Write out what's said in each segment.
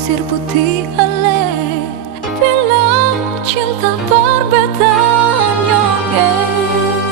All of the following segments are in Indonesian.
pasir putih aleh. Bila cinta perbedaan nyonge,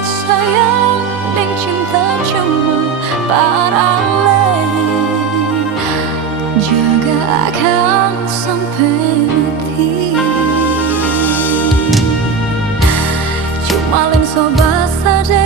sayang ning cinta cuma paralel. Jaga akan sampai mati. Cuma len sobat saja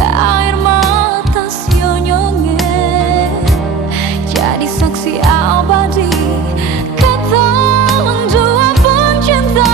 air mata sionyonge, jadi saksi abadi kata dua pencinta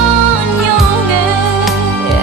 nyonge.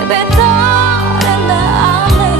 Beta rela ale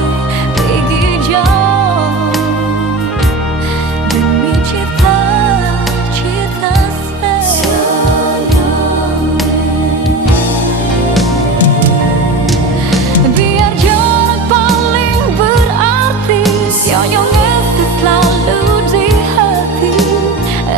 pergi jauh demi cita-cita biar jarak paling berarti sionyonge selalu di hati.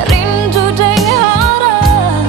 Rindu dan harap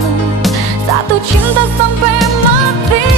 satu cinta sampai mati,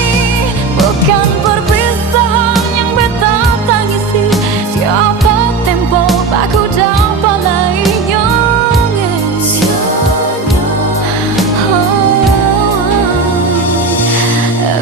bukan perpisahan yang beta tangisi. Siapa tempo baku dapat lainnya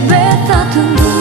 beta tunggu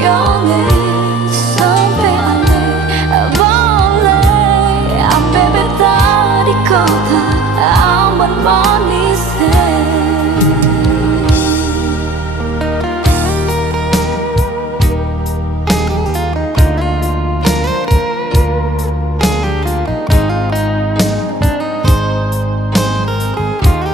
yonge sampai ale balik ampe beta di kota aman manis.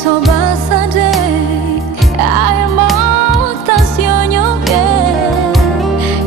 Sobat sadek air mata sionyonge,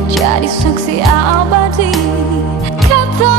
jadi saksi abadi kata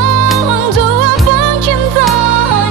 dua pencinta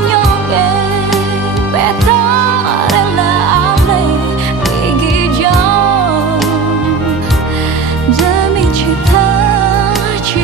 nyonge. Beta rela ale pergi jauh demi cita-cita.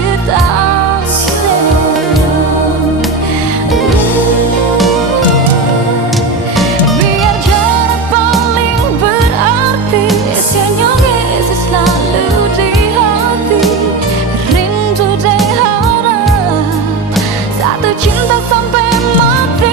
Cinta sampai mati.